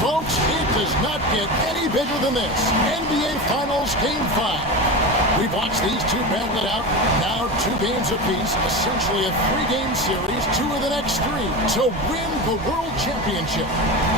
Folks, it does not get any bigger than this. NBA Finals Game 5. We've watched these two battle it out. Now 2 games apiece, essentially a 3-game series, 2 of the next 3 to win the World Championship.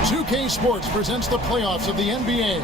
2K Sports presents the playoffs of the NBA.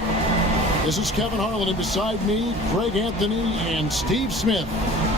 This is Kevin Harlan, and beside me, Greg Anthony and Steve Smith.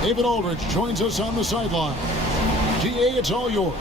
David Aldridge joins us on the sideline. GA, it's all yours.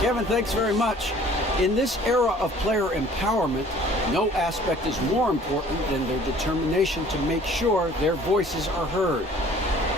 Kevin, thanks very much. In this era of player empowerment, no aspect is more important than their determination to make sure their voices are heard.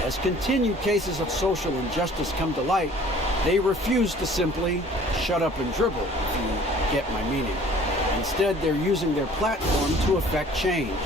As continued cases of social injustice come to light, they refuse to simply shut up and dribble, if you get my meaning. Instead, they're using their platform to affect change.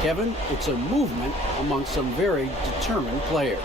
Kevin, it's a movement among some very determined players.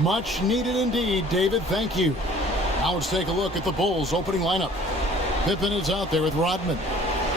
Much needed indeed, David. Thank you. Now let's take a look at the Bulls' opening lineup. Pippen is out there with Rodman.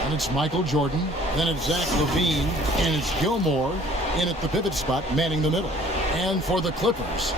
And it's Michael Jordan. Then it's Zach LaVine. And it's Gilmore in at the pivot spot, manning the middle. And for the Clippers,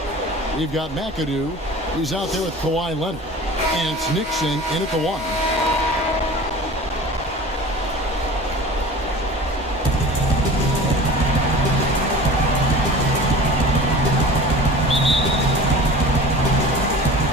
we've got McAdoo. He's out there with Kawhi Leonard. And it's Nixon in at the 1.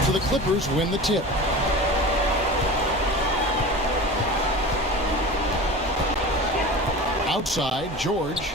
So the Clippers win the tip. Outside, George.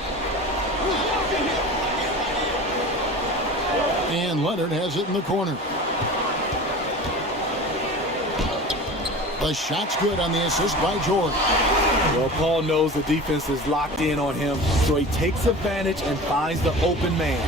And Leonard has it in the corner. The shot's good on the assist by George. Well, Paul knows the defense is locked in on him, so he takes advantage and finds the open man.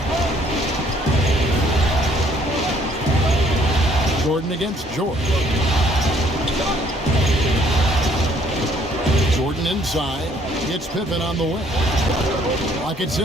Jordan against George. Jordan inside. It's Pippen on the wing. Clock at 6.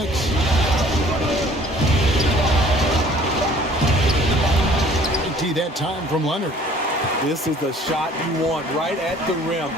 Big T that time from Leonard. This is the shot you want right at the rim.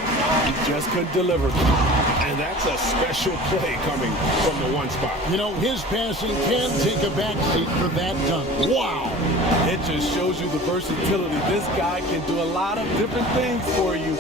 He just couldn't deliver. And that's a special play coming from the 1 spot. You know, his passing can take a backseat for that dunk. Wow. It just shows you the versatility. This guy can do a lot of different things for you.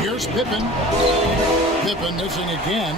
Here's Pippen. Pippen missing again.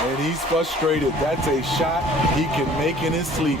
And he's frustrated. That's a shot he can make in his sleep.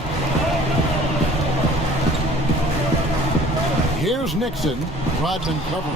Here's Nixon. Rodman covering.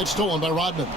It's stolen by Rodman.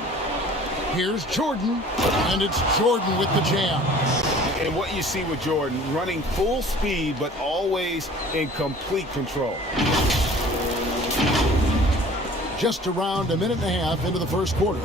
Here's Jordan, and it's Jordan with the jam. And what you see with Jordan, running full speed, but always in complete control. Just around a minute and a half into the first quarter.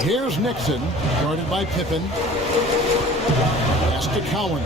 Here's Nixon, guarded by Pippen. Pass to Cowan.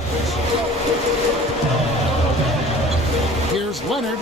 Here's Leonard.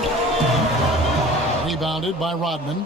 Rebounded by Rodman.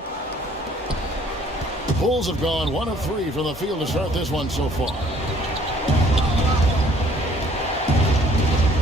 The Bulls have gone 1 of 3 from the field to start this one so far.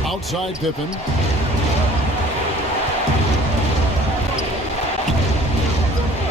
Outside Pippen.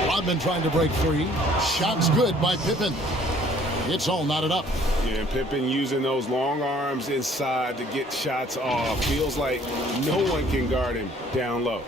Rodman trying to break free. Shot's good by Pippen. It's all knotted up. Yeah, Pippen using those long arms inside to get shots off. Feels like no one can guard him down low.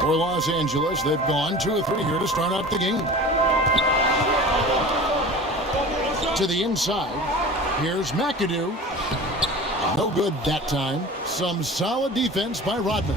For Los Angeles, they've gone 2 of 3 here to start out the game. To the inside. Here's McAdoo. No good that time. Some solid defense by Rodman.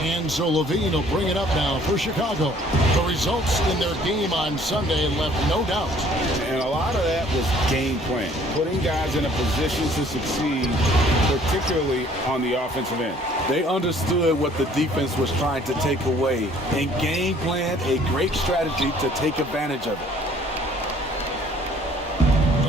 And so Levine will bring it up now for Chicago. The results in their game on Sunday left no doubt. And a lot of that was game plan, putting guys in a position to succeed, particularly on the offensive end. They understood what the defense was trying to take away and game planned a great strategy to take advantage of it.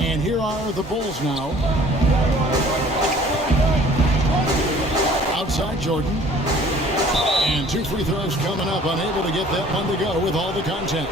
And here are the Bulls now. Outside Jordan. And 2 free throws coming up, unable to get that one to go with all the contact.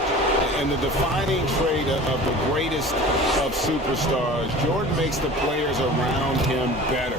And the defining trait of the greatest of superstars, Jordan makes the players around him better,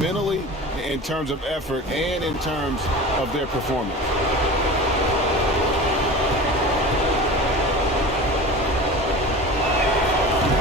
mentally, in terms of effort, and in terms of their performance.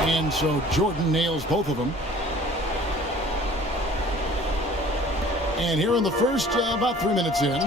And so Jordan nails both of them. And here in the first, about 3 minutes in,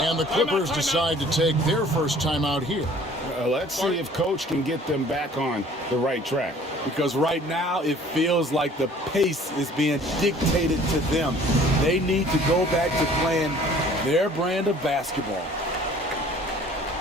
and the Clippers decide to take their first timeout here. Let's see if Coach can get them back on the right track. Because right now it feels like the pace is being dictated to them. They need to go back to playing their brand of basketball.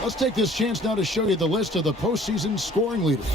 Let's take this chance now to show you the list of the postseason scoring leaders.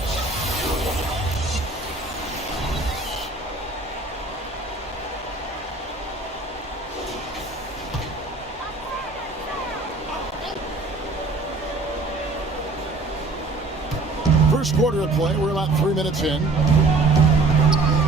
First quarter of play, we're about 3 minutes in.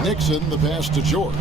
Nixon, the pass to George.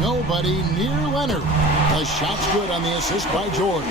Nobody near Leonard. The shot's good on the assist by George.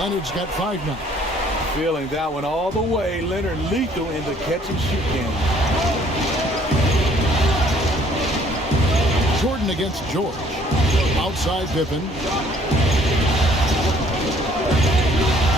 Leonard's got 5 now. Feeling that one all the way. Leonard lethal in the catch-and-shoot game. Jordan against George. Outside Pippen.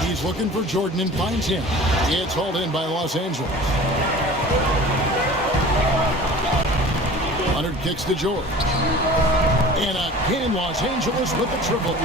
He's looking for Jordan and finds him. It's hauled in by Los Angeles. Leonard kicks to George. And again, Los Angeles with the triple.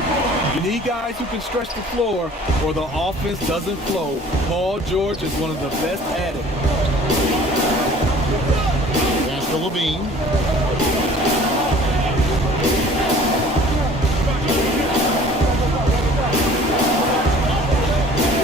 You need guys who can stretch the floor or the offense doesn't flow. Paul George is one of the best at it. Pass to Levine.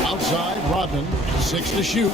Outside, Rodman, 6 to shoot.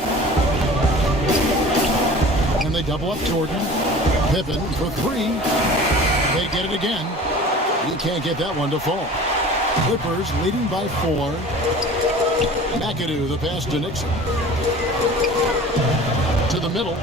And they double up Jordan. Pippen for 3. They get it again. You can't get that one to fall. Clippers leading by 4. McAdoo, the pass to Nixon. To the middle.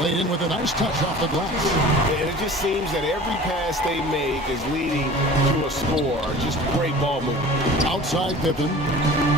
Laid in with a nice touch off the glass. And it just seems that every pass they make is leading to a score. Just great ball movement. Outside Pippen.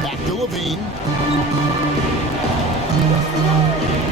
Back to Levine.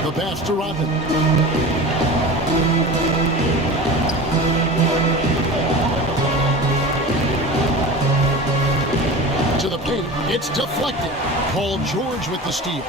The pass to Rodman. To the paint. It's deflected. Paul George with the steal.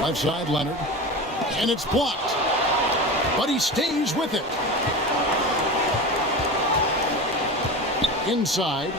Left side, Leonard. And it's blocked. But he stays with it. Inside.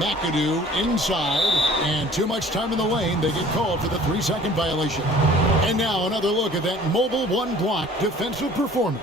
McAdoo inside, and too much time in the lane. They get called for the 3-second violation. And now another look at that mobile one-block defensive performance.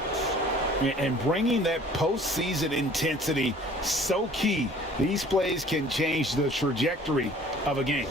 And bringing that postseason intensity, so key. These plays can change the trajectory of a game.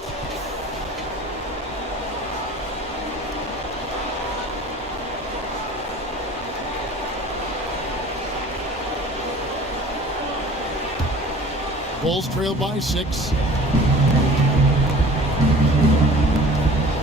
Bulls trail by 6.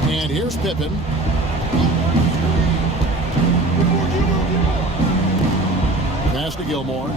And here's Pippen. Pass to Gilmore.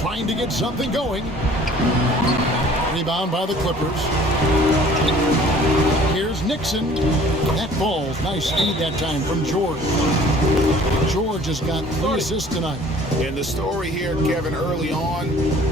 Trying to get something going. Rebound by the Clippers. Here's Nixon. That ball's nice speed that time from George. George has got 3 assists tonight. And the story here, Kevin, early on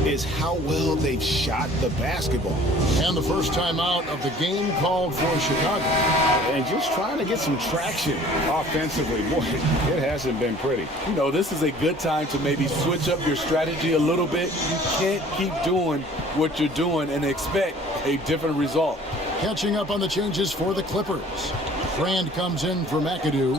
is how well they've shot the basketball. And the first time out of the game called for Chicago. And just trying to get some traction offensively. Boy, it hasn't been pretty. You know, this is a good time to maybe switch up your strategy a little bit. You can't keep doing what you're doing and expect a different result. Catching up on the changes for the Clippers. Brand comes in for McAdoo,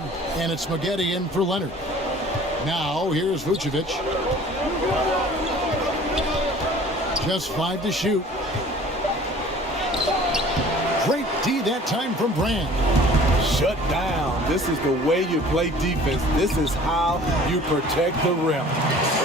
and it's Spaghetti in for Leonard. Now, here's Vucevic. Just 5 to shoot. Great D that time from Brand. Shut down. This is the way you play defense. This is how you protect the rim.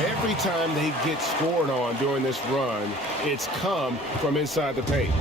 Every time they get scored on during this run, it's come from inside the paint.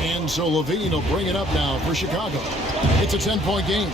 And so Levine will bring it up now for Chicago. It's a 10-point game.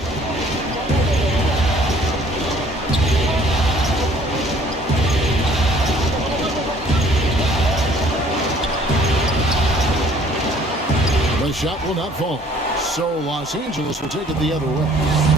The shot will not fall. So Los Angeles will take it the other way.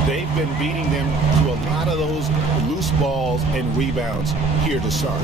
They've been beating them to a lot of those loose balls and rebounds here to start.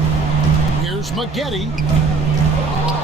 Here's Spaghetti.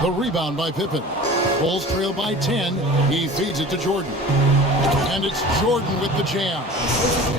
The rebound by Pippen. Bulls trail by 10. He feeds it to Jordan. And it's Jordan with the jam.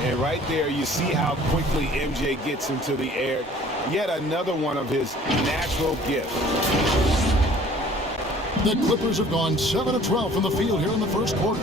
And right there, you see how quickly MJ gets into the air. Yet another one of his natural gifts. The Clippers have gone 7 of 12 from the field here in the first quarter.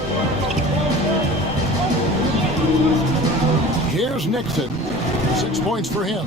Here's Nixon. 6 points for him.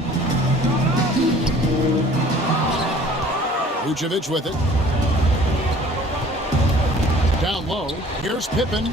Vucevic with it. Down low. Here's Pippen.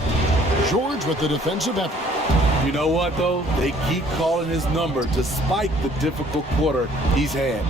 George with the defensive effort. You know what, though? They keep calling his number despite the difficult quarter he's had.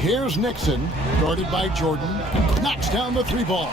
Here's Nixon, guarded by Jordan. Knocks down the 3-ball.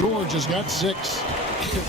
George has got 6.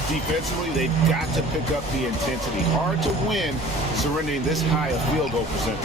Defensively, they've got to pick up the intensity. Hard to win surrendering this high a field goal percentage.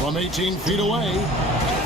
From 18 feet away,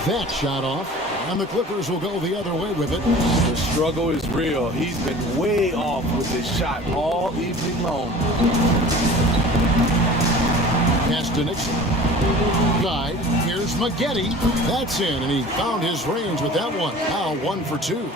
that shot off, and the Clippers will go the other way with it. The struggle is real. He's been way off with his shot all evening long. Pass to Nixon. Guide. Here's Spaghetti. That's in, and he found his range with that one. Now 1 for 2.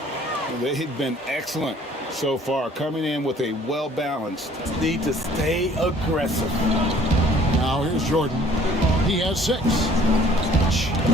They've been excellent so far, coming in with a well-balanced. Need to stay aggressive. Now here's Jordan. He has 6.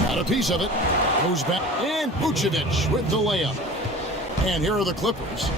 Got a piece of it. Goes back. And Vucevic with the layup. And here are the Clippers.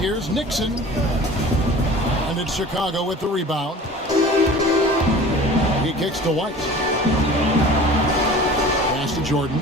Here's Nixon. And it's Chicago with the rebound. He kicks to White. Pass to Jordan.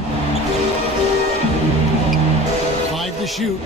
5 to shoot.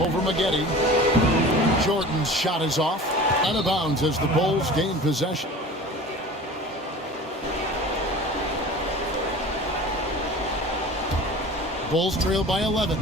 Over Spaghetti. Jordan's shot is off. Out of bounds as the Bulls gain possession. Bulls trail by 11.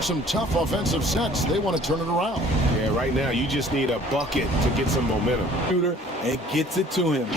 Some tough offensive sets. They want to turn it around. Yeah, right now you just need a bucket to get some momentum. Shooter and gets it to him.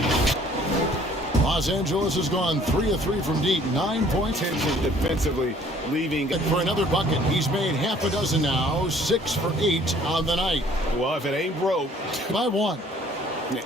Los Angeles has gone 3 of 3 from deep. 9 points. Tension defensively, leaving. For another bucket. He's made half a dozen now. 6 for 8 on the night. Well, if it ain't broke. By 1.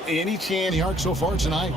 Any chance. The arc so far tonight.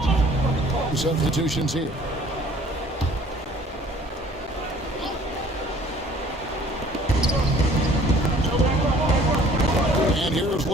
Substitutions here.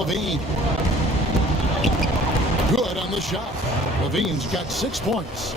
LaVine. Good on the shot. LaVine's got 6 points.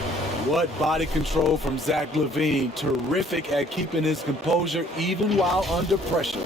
What body control from Zach LaVine. Terrific at keeping his composure even while under pressure.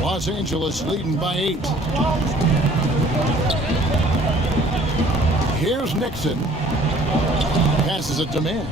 Los Angeles leading by 8. Here's Nixon. Passes it to man.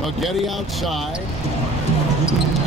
Maggette outside.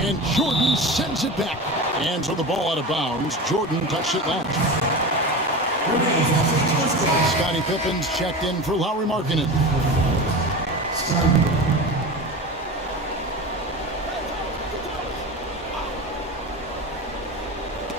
And Jordan sends it back. And so the ball out of bounds. Jordan touched it last. Scottie Pippen's checked in for Lauri Markkanen.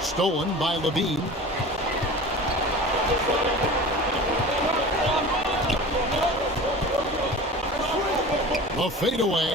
Stolen by LaVine. A fadeaway.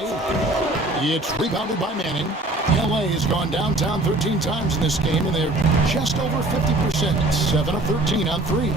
It's rebounded by Manning. LA has gone downtown 13 times in this game, and they're just over 50%. 7 of 13 on threes.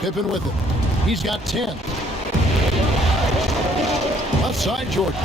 Pippen with it. He's got 10. Left side, Jordan.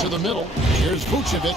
To the middle. Here's Vucevic.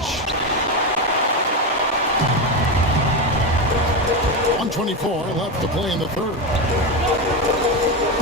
1:24 left to play in the third.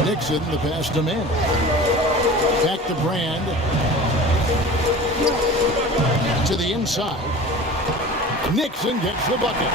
Nixon, the pass to man. Back to Brand. To the inside. Nixon gets the bucket.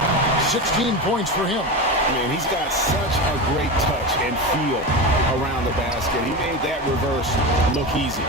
16 points for him. Man, he's got such a great touch and feel around the basket. He made that reverse look easy.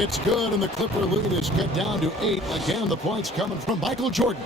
It's good, and the Clipper lead is cut down to 8. Again, the points coming from Michael Jordan.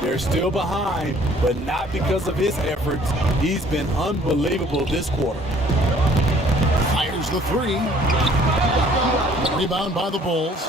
They're still behind, but not because of his efforts. He's been unbelievable this quarter. Fires the three. Rebound by the Bulls.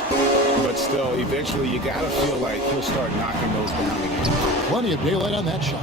But still, eventually you got to feel like he'll start knocking those down again. Plenty of daylight on that shot.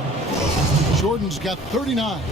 Jordan's got 39.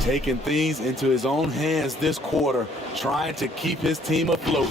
Taking things into his own hands this quarter, trying to keep his team afloat.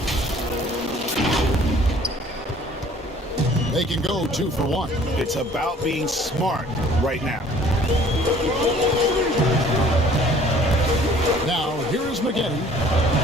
They can go 2 for 1. It's about being smart right now. Now, here is Maggette.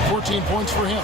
14 points for him.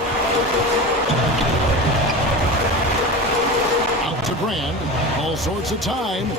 Out to Brand. All sorts of time.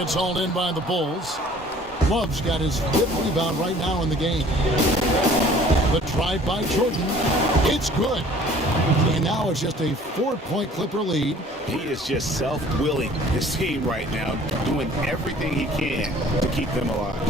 It's hauled in by the Bulls. Love's got his 5th rebound right now in the game. The drive by Jordan. It's good. And now it's just a 4-point Clipper lead. He is just self-willing, this team right now, doing everything he can to keep them alive.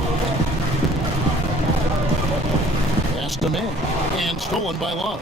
Pass to man. And stolen by Love.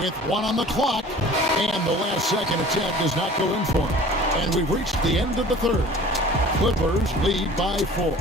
With 1 on the clock. And the last second attempt does not go in for him. And we've reached the end of the third. Clippers lead by 4.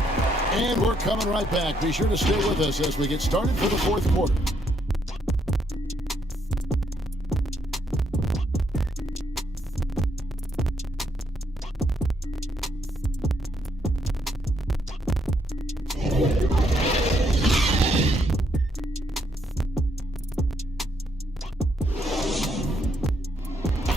And we're coming right back. Be sure to stay with us as we get started for the fourth quarter.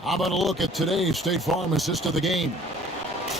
How about a look at today's State Farm assist of the game?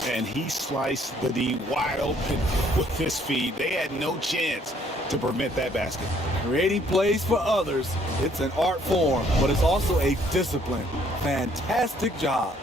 And he sliced the D wide open with his feed. They had no chance to prevent that basket. Creating plays for others, it's an art form, but it's also a discipline. Fantastic job.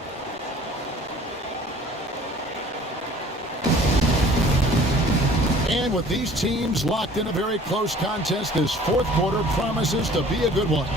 And with these teams locked in a very close contest, this fourth quarter promises to be a good one.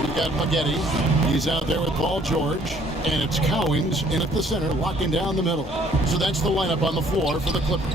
We've got Maggette. He's out there with Paul George. And it's Cowings in at the center, locking down the middle. So that's the lineup on the floor for the Clippers.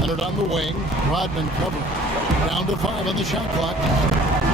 Leonard on the wing. Rodman covering. Down to 5 on the shot clock.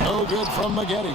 No good from Maggette.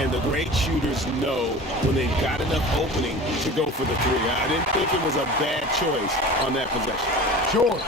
And the great shooters know when they've got enough opening to go for the three. I didn't think it was a bad choice on that possession. George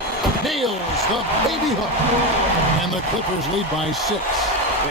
nails the baby hook. And the Clippers lead by 6.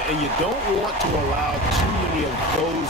And you don't want to allow too many of those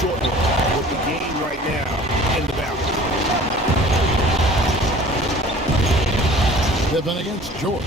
short ones with the game right now in the balance. Pippen against George.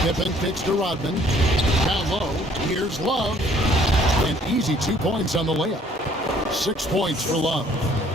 Pippen kicks to Rodman. Down low. Here's Love. And easy 2 points on the layup. 6 points for Love.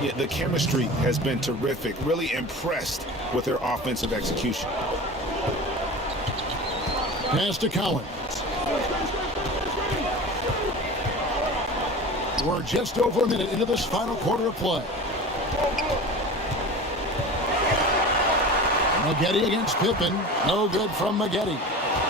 Yeah, the chemistry has been terrific. Really impressed with their offensive execution. Pass to Collins. We're just over a minute into this final quarter of play. Maggette against Pippen. No good from Maggette.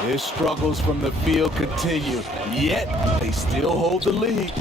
His struggles from the field continue, yet they still hold the lead.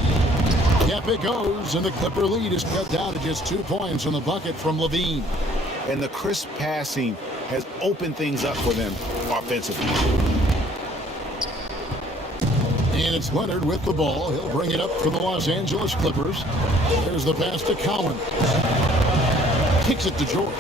Yep, it goes, and the Clipper lead is cut down to just 2 points on the bucket from Levine. And the crisp passing has opened things up for them offensively. And it's Leonard with the ball. He'll bring it up for the Los Angeles Clippers. There's the pass to Collins. Kicks it to George.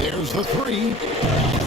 There's the three.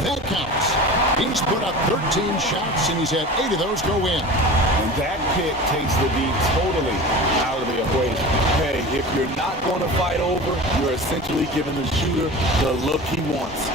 That counts. He's put up 13 shots, and he's had 8 of those go in. And that pick takes the D totally out of the equation. Hey, if you're not going to fight over, you're essentially giving the shooter the look he wants.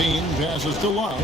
Bean passes to Love.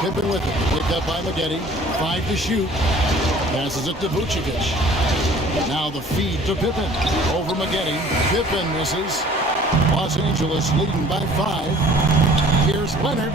Pippen with it. Picked up by Maggette. 5 to shoot. Passes it to Vucevic. Now the feed to Pippen. Over Maggette. Pippen misses. Los Angeles leading by 5. Here's Leonard.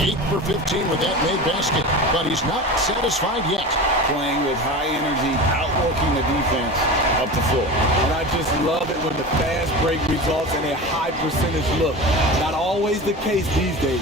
8 for 15 with that made basket. But he's not satisfied yet. Playing with high energy, outworking the defense up the floor. And I just love it when the fast break results in a high percentage look. Not always the case these days.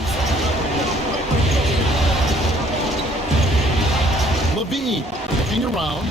Levine looking around.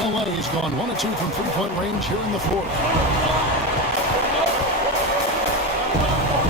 LA's gone 1 of 2 from three-point range here in the fourth.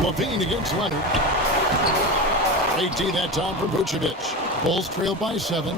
Levine against Leonard. 18 that time for Vucevic. Bulls trail by 7.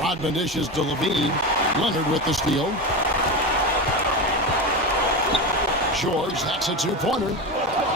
Rodman dishes to Levine. Leonard with the steal. George, that's a 2-pointer.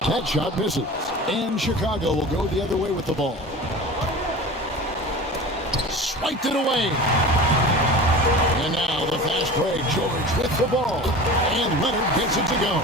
That shot misses. And Chicago will go the other way with the ball. Swiped it away. And now the fast break. George with the ball. And Leonard gets it to go.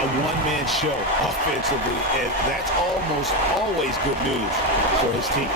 A one-man show offensively, and that's almost always good news for his team.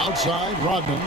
Outside, Rodman.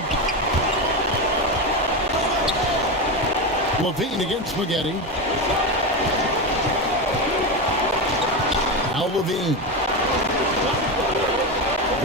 Levine against Maggette. Now Levine.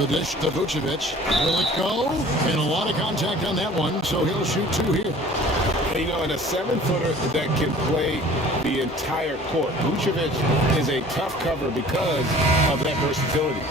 The dish to Vucevic. Will it go? And a lot of contact on that one, so he'll shoot 2 here. You know, and a 7-footer that can play the entire court. Vucevic is a tough cover because of that versatility.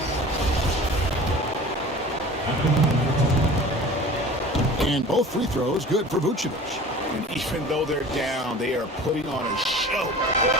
And both free throws good for Vucevic. And even though they're down, they are putting on a show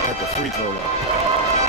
at the free throw line.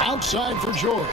Outside for George.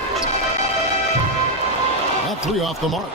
That 3 off the mark.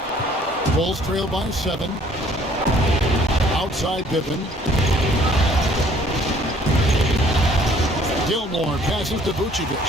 Bulls trail by 7. Outside Pippen. Gilmore passes to Vucevic.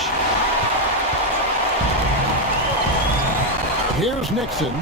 Here's Nixon.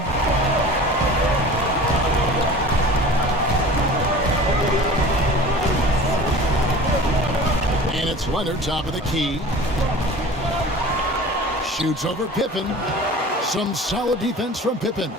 And it's Leonard, top of the key. Shoots over Pippen. Some solid defense from Pippen.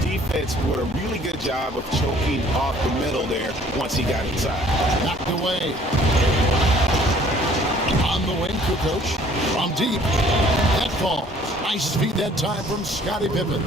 Defense did a really good job of choking off the middle there once he got inside. Knocked away. On the wing, Kukoc. From deep. That fall. Nice feed that time from Scottie Pippen.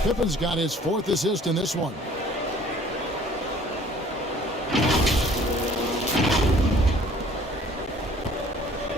Pippen's got his 4th assist in this one.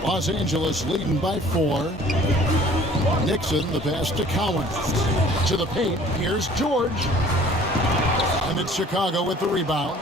Los Angeles leading by 4. Nixon, the pass to Collins. To the paint, here's George. And it's Chicago with the rebound.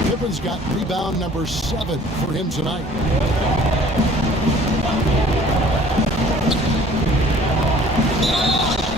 Pippen's got rebound number 7 for him tonight.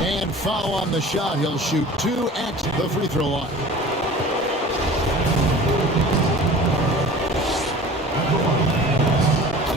And foul on the shot. He'll shoot 2 at the free throw line.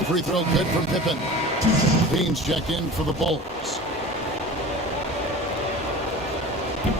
Free throw good from Pippen. Beans check in for the Bulls.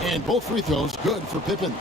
And both free throws good for Pippen.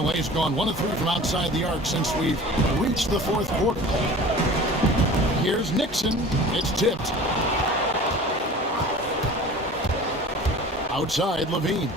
LA's gone 1 of 3 from outside the arc since we've reached the fourth quarter. Here's Nixon. It's tipped. Outside, Levine.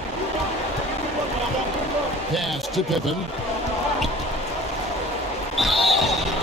Pass to Pippen.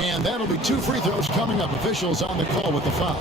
And that'll be 2 free throws coming up. Officials on the call with the foul.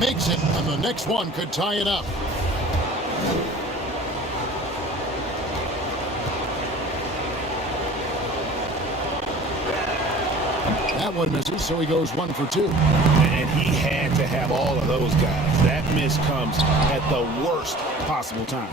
Makes it, and the next one could tie it up. That one misses, so he goes 1 for 2. And he had to have all of those guys. That miss comes at the worst possible time.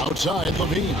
Outside, Levine.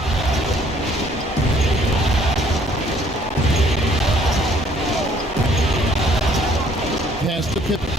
Pass to Pippen.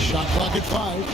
Shot clock at 5.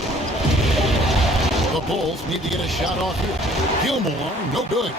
The Bulls need to get a shot off here. Gilmore, no good.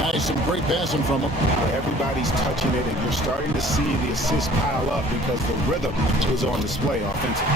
Nice, some great passing from him. Everybody's touching it, and you're starting to see the assists pile up because the rhythm is on display offensively.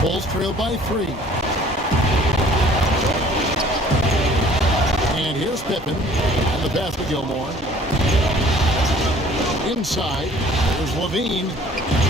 Bulls trail by 3. And here's Pippen, and the pass to Gilmore. Inside, there's Levine.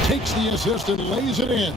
Takes the assist and lays it in.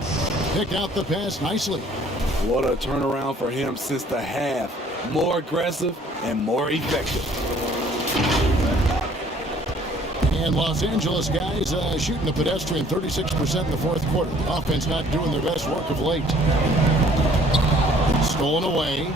Pick out the pass nicely. What a turnaround for him since the half. More aggressive and more effective. And Los Angeles guys shooting the pedestrian 36% in the fourth quarter. The offense not doing their best work of late. Stolen away.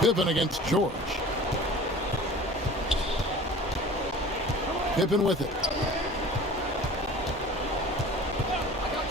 Pippen against George. Pippen with it.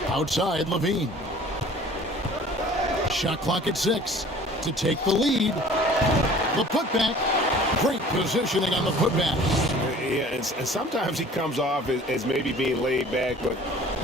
Outside, Levine. Shot clock at 6 to take the lead. The putback. Great positioning on the putback. Yeah, and sometimes he comes off as maybe being laid back, but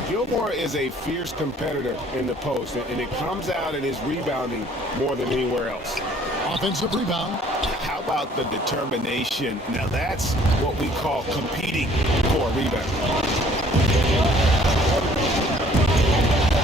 Gilmore is a fierce competitor in the post, and it comes out in his rebounding more than anywhere else. Offensive rebound. How about the determination? Now that's what we call competing for a rebound.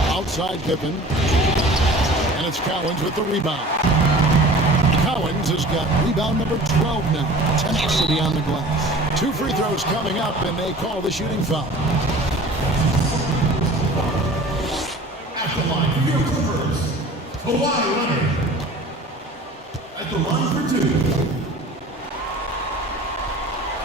Outside Pippen. And it's Cowens with the rebound. Cowens has got rebound number 12 now. Tenacity on the glass. 2 free throws coming up, and they call the shooting foul. At the line for your Clippers, Kawhi Leonard. At the line for 2.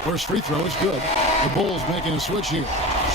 First free throw is good. The Bulls making a switch here.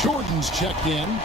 Jordan's checked in.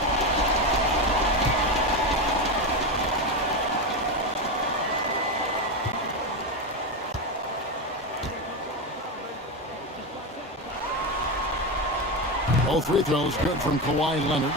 Both free throws good from Kawhi Leonard.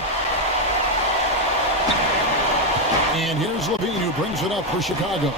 And here's Levine who brings it up for Chicago.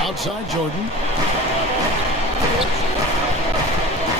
Outside Jordan.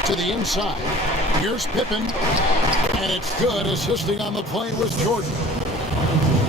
To the inside. Here's Pippen. And it's good. Assisting on the play was Jordan.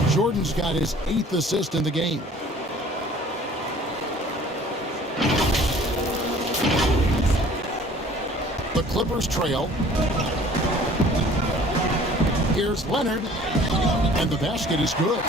Jordan's got his 8th assist in the game. The Clippers trail. Here's Leonard. And the basket is good.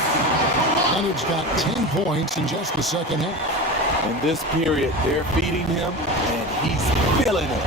Leonard's got 10 points in just the second half. In this period, they're feeding him, and he's feeling it.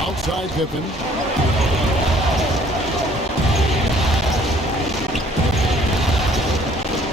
Outside Pippen.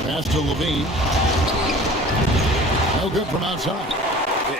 Pass to Levine. No good from outside.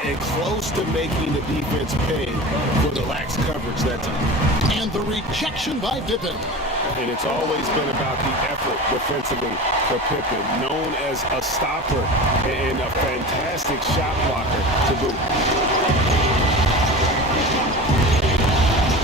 And close to making the defense pay for the lax coverage that time. And the rejection by Pippen. And it's always been about the effort defensively for Pippen, known as a stopper and a fantastic shot blocker to boot.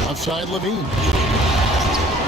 Outside Levine.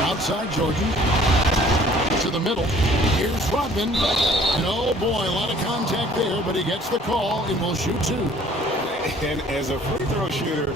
Outside Jordan. To to the middle. Here's Rodman. And oh boy, a lot of contact there, but he gets the call and will shoot two. And as a free throw shooter,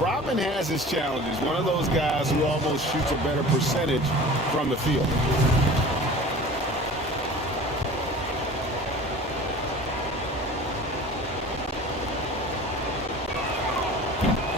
Robin has his challenges. One of those guys who almost shoots a better percentage from the field.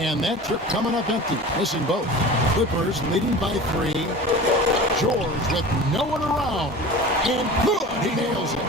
And that trip coming up empty, missing both. Clippers leading by 3. George with no one around. And good, he nails it.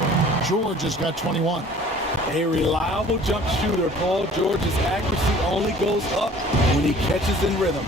George has got 21. A reliable jump shooter, Paul George's accuracy only goes up when he catches in rhythm.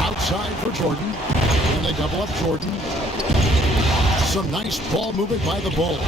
Outside for Jordan. And they double up Jordan. Some nice ball movement by the Bulls.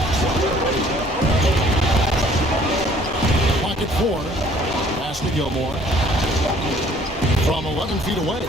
Pocket 4. Pass to Gilmore. From 11 feet away.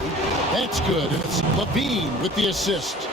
That's good. And it's Levine with the assist.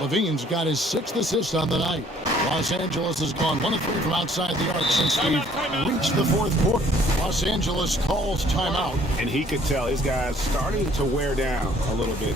Levine's got his 6th assist on the night. Los Angeles has gone 1 of 3 from outside the arc since we've reached the 4th quarter. Los Angeles calls timeout. And he could tell his guys starting to wear down a little bit.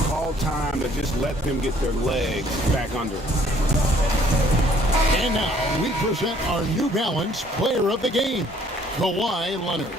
Call time to just let them get their legs back under. And now we present our New Balance Player of the Game, Kawhi Leonard.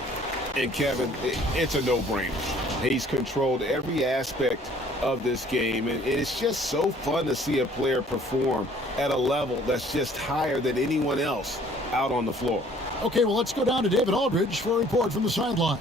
And Kevin, it's a no-brainer. He's controlled every aspect of this game, and it's just so fun to see a player perform at a level that's just higher than anyone else out on the floor. Okay, well, let's go down to David Aldridge for a report from the sideline.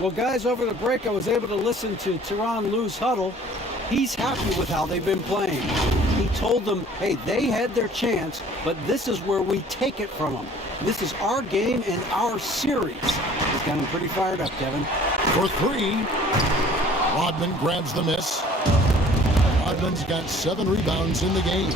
Well, guys, over the break, I was able to listen to Tyronn Lue's huddle. He's happy with how they've been playing. He told them, hey, they had their chance, but this is where we take it from them. This is our game and our series. He's got him pretty fired up, Kevin. For 3, Rodman grabs the miss. Rodman's got 7 rebounds in the game.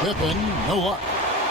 Pippen, no luck.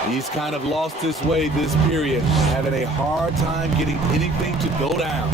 He's kind of lost his way this period, having a hard time getting anything to go down.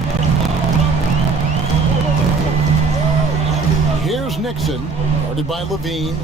Here's Nixon, guarded by Levine.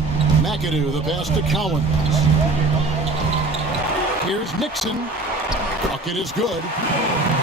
McAdoo, the pass to Collins. Here's Nixon. Bucket is good.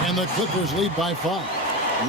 And the Clippers lead by 5.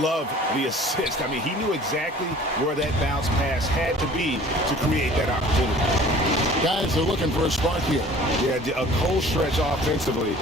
Love the assist. I mean, he knew exactly where that bounce pass had to be to create that opportunity. Guys are looking for a spark here. Yeah, a cold stretch offensively,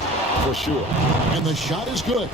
for sure. And the shot is good.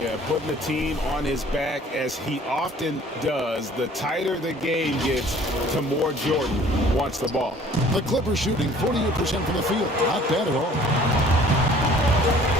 Yeah, putting the team on his back, as he often does. The tighter the game gets, the more Jordan wants the ball. The Clippers shooting 48% from the field. Not bad at all.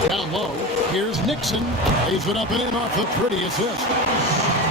Down low, here's Nixon. Lays it up and in off the pretty assist.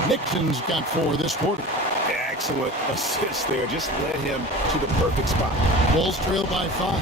Nixon's got 4 this quarter. Excellent assist there. Just led him to the perfect spot. Bulls trail by 5.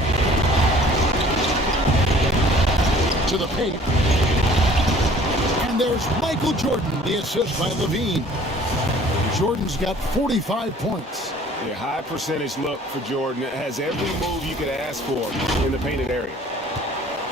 To the paint. And there's Michael Jordan, the assist by Levine. Jordan's got 45 points. Yeah, high percentage look for Jordan. It has every move you could ask for in the painted area.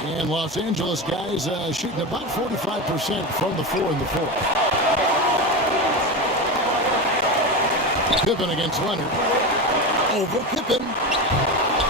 And Los Angeles guys shooting about 45% from the floor in the 4th. Pippen against Leonard. Over Pippen.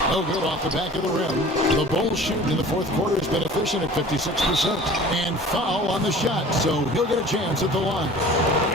No good off the back of the rim. The Bulls shooting in the 4th quarter has been efficient at 56%. And foul on the shot, so he'll get a chance at the line.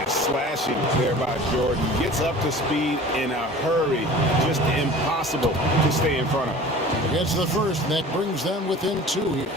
Slashing there by Jordan. Gets up to speed in a hurry. Just impossible to stay in front of. Gets the first, and that brings them within 2 here.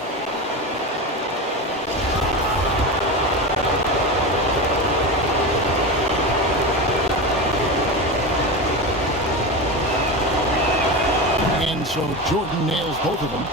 And so Jordan nails both of them.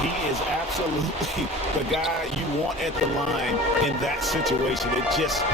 He is absolutely the guy you want at the line in that situation. It just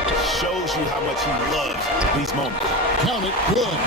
shows you how much he loves these moments. Count it, good.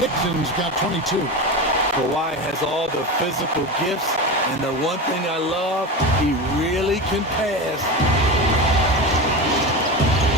Nixon's got 22. Kawhi has all the physical gifts, and the one thing I love, he really can pass.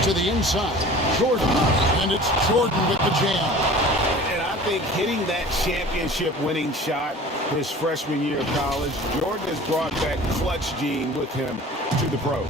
To the inside, Jordan, and it's Jordan with the jam. And I think hitting that championship-winning shot his freshman year of college, Jordan has brought that clutch gene with him to the pro.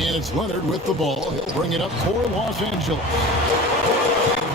And it's Leonard with the ball. He'll bring it up for Los Angeles.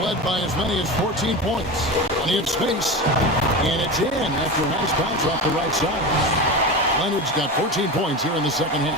Led by as many as 14 points. Plenty of space. And it's in after a nice bounce off the right side. Leonard's got 14 points here in the second half.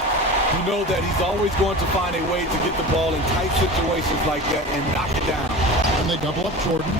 You know that he's always going to find a way to get the ball in tight situations like that and knock it down. And they double up Jordan.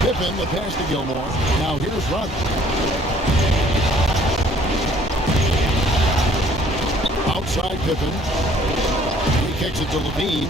Pippen, the pass to Gilmore. Now here's Rudd. Outside Pippen. He kicks it to Levine.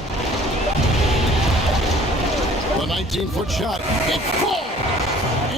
The 19-foot shot. It falls!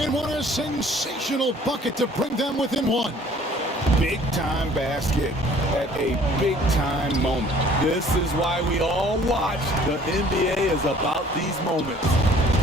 And what a sensational bucket to bring them within one. Big-time basket at a big-time moment. This is why we all watch. The NBA is about these moments.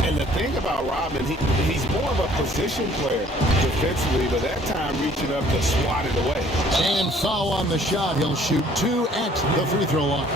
And the thing about Robin, he's more of a position player defensively, but that time reaching up to swat it away. And foul on the shot. He'll shoot 2 at the free throw line.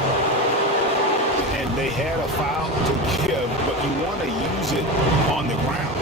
And they had a foul to give, but you want to use it on the ground.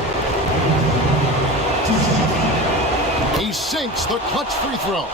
He sinks the clutch free throw.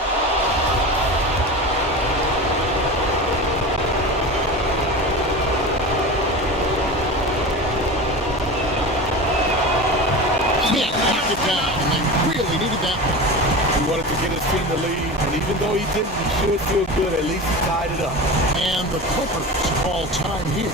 Can't knock it down, and they really needed that one. He wanted to get his team the lead, and even though he didn't, he should feel good. At least he tied it up. And the Clippers all time here.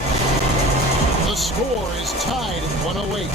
The score is tied at 108.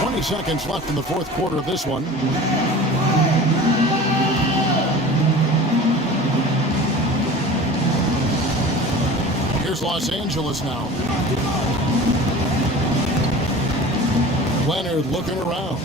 20 seconds left in the fourth quarter of this one. Here's Los Angeles now. Leonard looking around.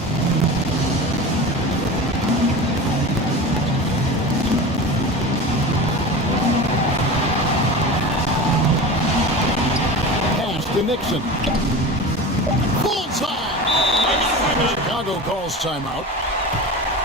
Pass to Nixon. Bullseye! Chicago calls timeout.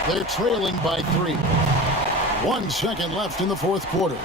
They're trailing by 3. 1 second left in the fourth quarter.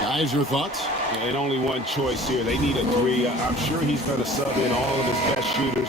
Guys, your thoughts? And only one choice here. They need a 3. I'm sure he's going to sub in all of his best shooters.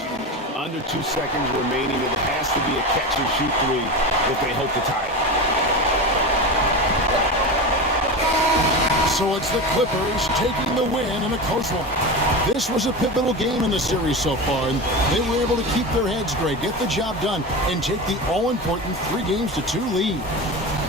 Under 2 seconds remaining. It has to be a catch-and-shoot 3 if they hope to tie it. So it's the Clippers taking the win in a close one. This was a pivotal game in the series so far, and they were able to keep their heads straight, get the job done, and take the all-important 3-2 lead.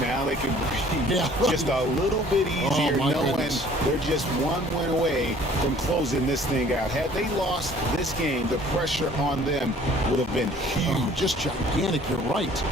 Now they can breathe just a little bit easier, knowing they're just one win away from closing this thing out. Had they lost this game, the pressure on them would have been huge. Oh, just gigantic, you're right.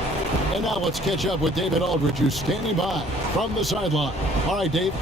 And now let's catch up with David Aldridge, who's standing by from the sideline. All right, Dave.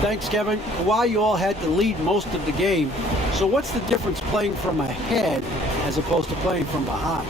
Thanks, Kevin. Kawhi, you all had to lead most of the game. So what's the difference playing from ahead as opposed to playing from behind?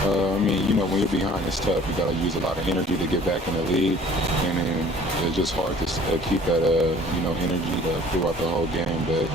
I mean, you know, when you're behind, it's tough. You got to use a lot of energy to get back in the lead, and then it's just hard to keep that, energy throughout the whole game. But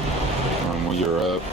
when you're up,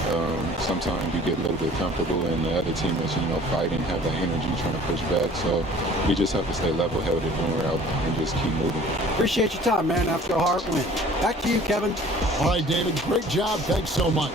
sometimes you get a little bit comfortable, and the other team is, fighting, have that energy, trying to push back. So we just have to stay level-headed when we're out there and just keep moving. Appreciate your time, man, after a hard win. Back to you, Kevin. All right, David, great job. Thanks so much.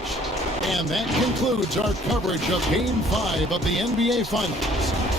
And that concludes our coverage of Game 5 of the NBA Finals.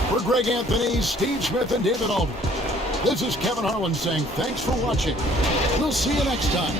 For Greg Anthony, Steve Smith, and David Aldridge, this is Kevin Harlan saying thanks for watching. We'll see you next time.